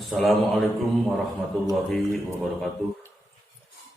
Assalamualaikum warahmatullahi wabarakatuh.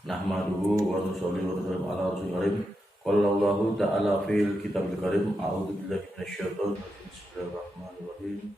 Nahmaduhu wa nusalli wa nusallim ala rasulil karim. Qala Allahu ta'ala fil kitabil karim. A'udzu billahi minasyaitonir rajim. Bismillahirrahmanirrahim.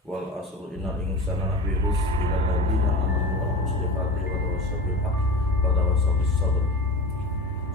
Wal 'asri innal insana lafi khusr illa alladziina aamanu wa 'amilus shalihaati wa tawassaw bil haqqi wa tawassaw bis sabr.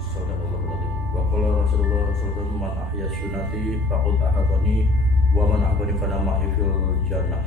Shadaqallahul 'adzim. Wa qala Rasulullah sallallahu alaihi wasallam man ahya sunnati faqad ahabani wa man ahabani fana ma'i fil jannah.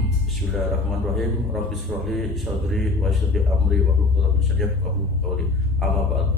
Bismillahirrahmanirrahim. Rabbi shrahli sadri wa yassir li amri wa hlul 'uqdatam min lisani yafqahu qawli. Amma ba'd.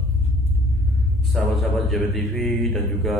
Sahabat-sahabat JB TV dan juga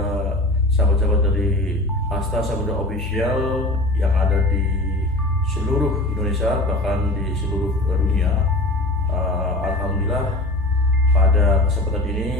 sahabat-sahabat dari Hasta Samudra Official yang ada di seluruh Indonesia, bahkan di seluruh dunia. Alhamdulillah pada kesempatan ini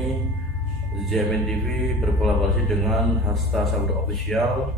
JMN TV berkolaborasi dengan Hasta Samudra Official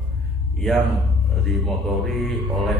yang dimotori oleh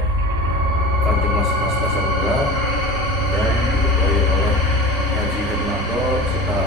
Kanjeng Mas Hasta Samudra dan diketuai oleh Haji Hermanto serta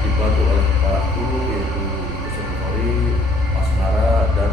dibantu oleh para guru yaitu Ustaz Bukhari, Mas Nara dan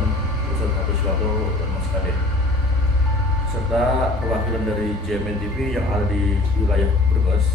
Ustaz Hatuswato dan Mas Kadek, serta perwakilan dari JMN TV yang ada di wilayah Brebes,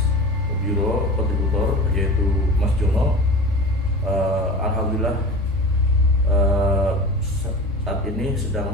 Biro Kontributor yaitu Mas Jono. Alhamdulillah saat ini sedang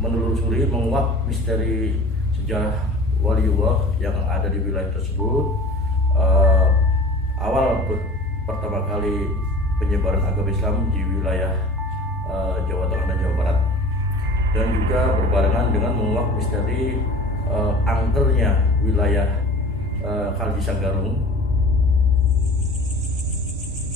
menelusuri, menguak misteri sejarah waliullah yang ada di wilayah tersebut. Awal pertama kali penyebaran agama Islam di wilayah Jawa Tengah dan Jawa Barat, dan juga berbarengan dengan menguak misteri angkernya wilayah Kalji Sanggarung.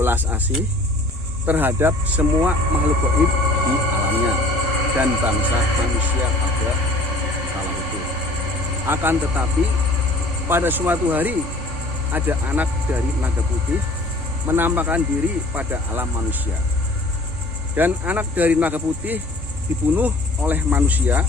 Welas asih terhadap semua makhluk gaib di alamnya dan bangsa manusia pada kala itu. Akan tetapi pada suatu hari ada anak dari naga putih menampakkan diri pada alam manusia, dan anak dari naga putih dibunuh oleh manusia.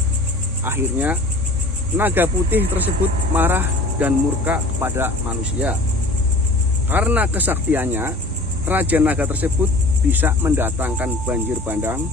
Akhirnya naga putih tersebut marah dan murka kepada manusia. Karena kesaktiannya, Raja Naga tersebut bisa mendatangkan banjir bandang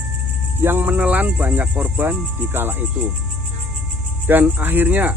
yang menelan banyak korban di kala itu. Dan akhirnya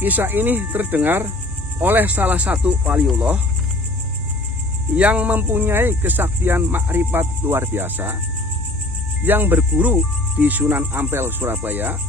kisah ini terdengar oleh salah satu waliullah yang mempunyai kesaktian makrifat luar biasa, yang berguru di Sunan Ampel, Surabaya,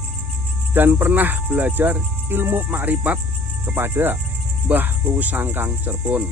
dan pernah belajar ilmu makrifat kepada Mbah Kusangkang Cirebon.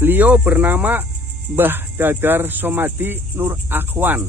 Beliau bernama Mbah Dadar Somadi Nur Akhwan,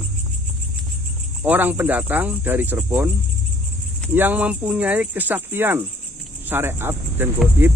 orang pendatang dari Cirebon yang mempunyai kesaktian syariat dan gaib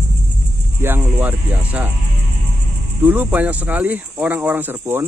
yang luar biasa. Dulu banyak sekali orang-orang Cirebon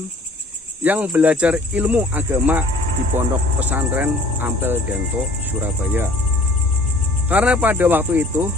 yang belajar ilmu agama di pondok pesantren Ampel Dento, Surabaya. Karena pada waktu itu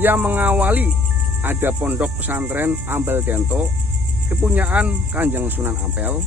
yang mengawali ada pondok pesantren Ampel Dento, kepunyaan Kanjeng Sunan Ampel.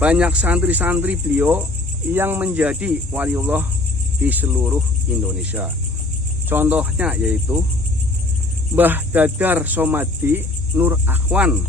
Banyak santri-santri beliau yang menjadi waliullah di seluruh Indonesia. Contohnya yaitu Mbah Dadar Somadi Nur Akhwan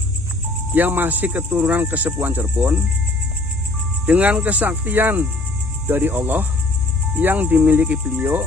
yang masih keturunan kesepuhan Cirebon dengan kesaktian dari Allah yang dimiliki beliau,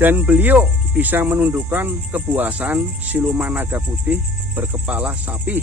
dan beliau bisa menundukkan kebuasan siluman naga putih berkepala sapi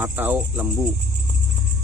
atau lembu,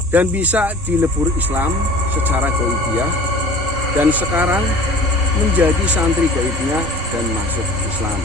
dan bisa dilebur Islam secara gaibiyah, dan sekarang menjadi santri gaibnya dan masuk Islam,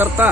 serta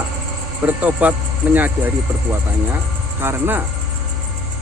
bertobat menyadari perbuatannya, karena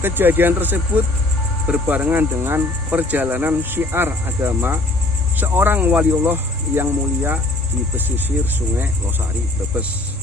kejadian tersebut berbarengan dengan perjalanan syiar agama seorang waliullah yang mulia di pesisir Sungai Losari, Brebes,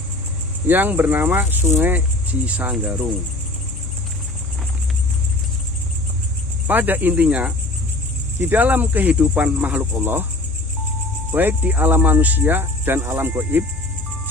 yang bernama Sungai Cisanggarung. Pada intinya, di dalam kehidupan makhluk Allah, baik di alam manusia dan alam gaib,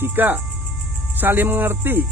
jika saling mengerti,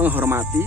menghormati,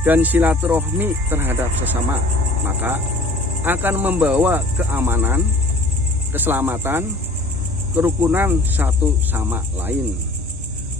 dan silaturahmi terhadap sesama, maka akan membawa keamanan, keselamatan, kerukunan satu sama lain.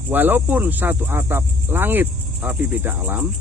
Walaupun satu atap langit tapi beda alam,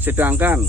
sedangkan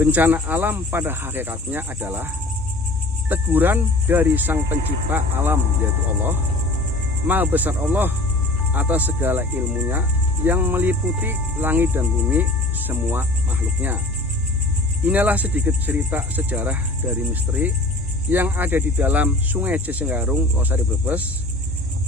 bencana alam pada hakikatnya adalah teguran dari Sang Pencipta alam, yaitu Allah. Maha besar Allah atas segala ilmunya yang meliputi langit dan bumi, semua makhluknya. Inilah sedikit cerita sejarah dari misteri yang ada di dalam Sungai Cisanggarung, Losari, Brebes,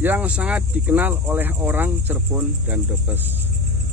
yang sangat dikenal oleh orang Cirebon dan Brebes,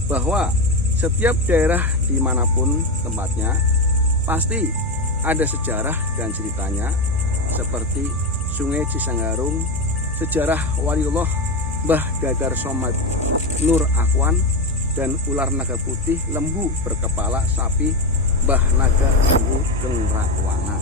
bahwa setiap daerah dimanapun tempatnya pasti ada sejarah dan ceritanya, seperti Sungai Cisanggarung, sejarah waliullah Mbah Dadar Somadi Nur Akhwan, dan ular naga putih lembu berkepala sapi Mbah Naga Lembu Gengrawanga.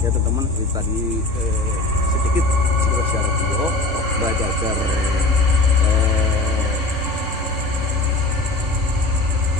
Ya teman-teman, itu tadi sedikit cerita sejarah beliau, Mbah Dadar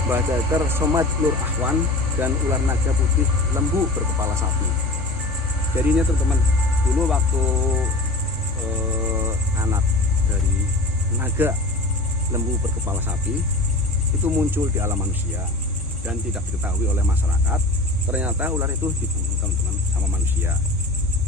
Mbah Dadar Somadi Nur Akhwan dan ular naga putih lembu berkepala sapi. Jadi ini teman-teman, dulu waktu anak dari naga lembu berkepala sapi itu muncul di alam manusia dan tidak diketahui oleh masyarakat, ternyata ular itu dibunuh teman-teman sama manusia.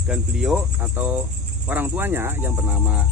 Dan beliau atau orang tuanya yang bernama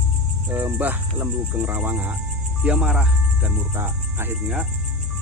Mbah Lembu Gengrawanga, dia marah dan murka. Akhirnya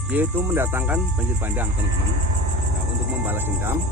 dia itu mendatangkan banjir bandang teman-teman, nah, untuk membalas dendam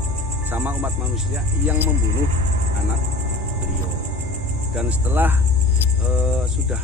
sama umat manusia yang membunuh anak beliau. Dan setelah sudah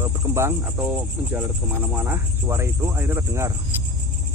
berkembang atau menjalar kemana-mana, suara itu akhirnya terdengar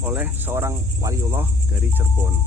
oleh seorang waliullah dari Cirebon,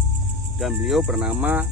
dan beliau bernama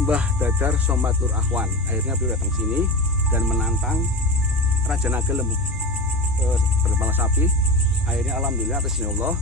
Mbah Dadar Somadi Nur Akhwan. Akhirnya beliau datang sini dan menantang Raja Naga Lembu berkepala sapi. Akhirnya alhamdulillah atas izin Allah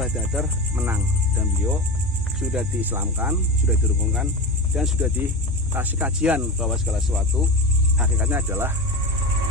Mbah Dadar menang, dan beliau sudah diislamkan, sudah dirukunkan, dan sudah dikasih kajian bahwa segala sesuatu hakikatnya adalah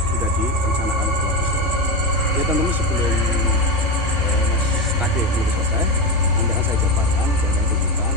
sudah direncanakan oleh Gusti. Ya teman-teman, sebelum tadi belum selesai, nanti akan saya jabarkan dan saya tunjukkan.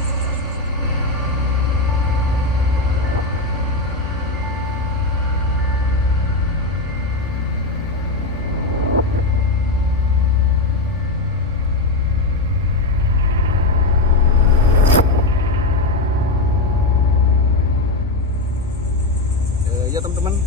Ya teman-teman,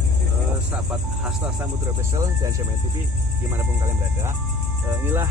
sahabat Hasta Samudra Pesel dan Jamet TV dimanapun kalian berada, inilah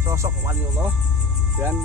sosok waliullah dan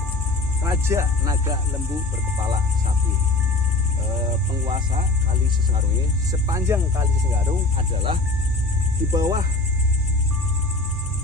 Raja Naga Lembu berkepala sapi. penguasa Kali Senggarung ini. Sepanjang Kali Senggarung adalah di bawah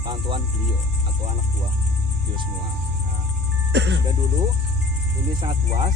pantauan beliau atau anak buah beliau semua. Nah, dan dulu ini sangat luas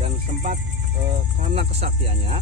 dan sempat karena kesaktiannya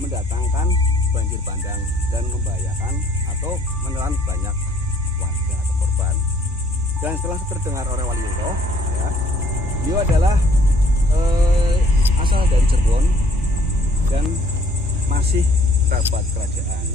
mendatangkan banjir bandang dan membahayakan atau menelan banyak warga atau korban. Dan setelah terdengar oleh Waliullah, ya, beliau adalah asal dari Cirebon dan masih kerabat kerajaan.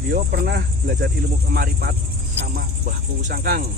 Beliau pernah belajar ilmu kemaripat sama Mbah Kuwu Sangkang,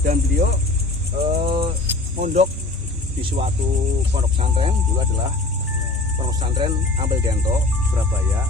dan beliau mondok di suatu pondok pesantren. Dulu adalah pondok pesantren Ampel Dento, Surabaya,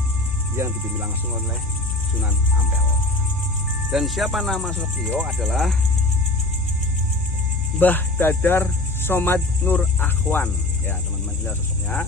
yang dipimpin langsung oleh Sunan Ampel. Dan siapa nama sosok beliau adalah Mbah Dadar Somad Nur Akhwan. Ya teman-teman, inilah sosoknya,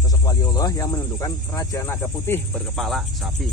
sosok Waliullah yang menentukan Raja Naga Putih berkepala sapi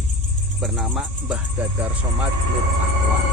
bernama Mbah Dadar Somad Nur Akhwan.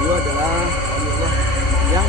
Beliau adalah Waliullah yang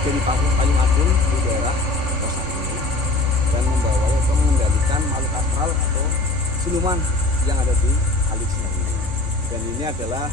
jadi paling agung di daerah Kosan ini dan membawa atau mengendalikan makhluk astral atau siluman yang ada di Kali Senggarung ini. Dan ini adalah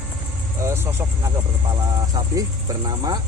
sosok naga berkepala sapi bernama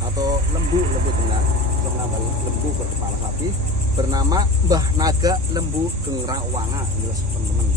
atau lembu tengah, untuk menambah lembu berkepala sapi bernama Mbah Naga Lembu Gengrawanga. Ini teman-teman.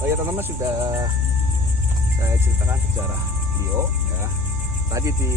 Oh ya teman-teman, sudah saya ceritakan sejarah beliau ya. Tadi di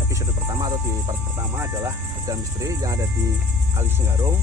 episode pertama atau di part pertama adalah Raja Misteri yang ada di Kali Senggarung.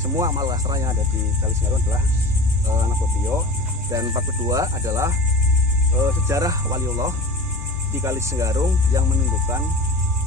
Semua makhluk astral yang ada di Kali Senggarung adalah anak beliau. Dan part kedua adalah sejarah Waliullah di Kali Senggarung yang menundukkan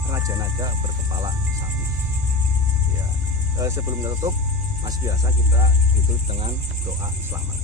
Raja Naga berkepala sapi. Ya, sebelum menutup, masih biasa kita tutup dengan doa selamat.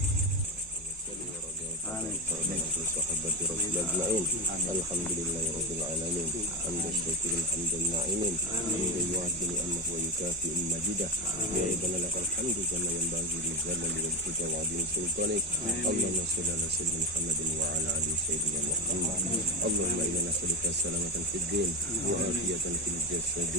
صحبة رسول أجمعين الحمد لله رب العالمين حمد الشاكر الحمد الناعمين حمد يوافي نعمه ويكافئ مجيده يا ربنا لك الحمد كما ينبغي لجلال وجهك وعظيم سلطانك اللهم صل على سيدنا محمد وعلى آل سيدنا محمد اللهم إنا نسألك السلامة في الدين وعافية في الجسد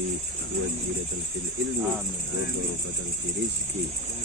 وزيادة في العلم وبركة في رزق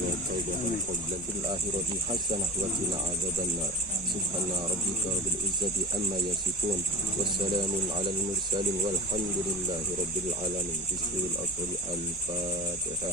وتوبة قبل الآخرة حسنة وقنا عذاب النار سبحان ربك رب العزة عما يصفون والسلام على المرسلين والحمد لله رب العالمين. بسم الأفضل الفاتحة.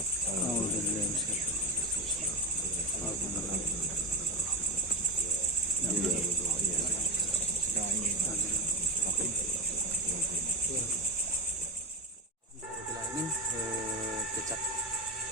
Kecap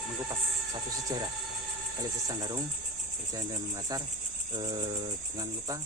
mengupas satu sejarah Kali Senggarung berjalan dan mengacar. Jangan lupa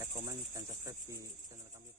like, komen, dan subscribe di channel kami.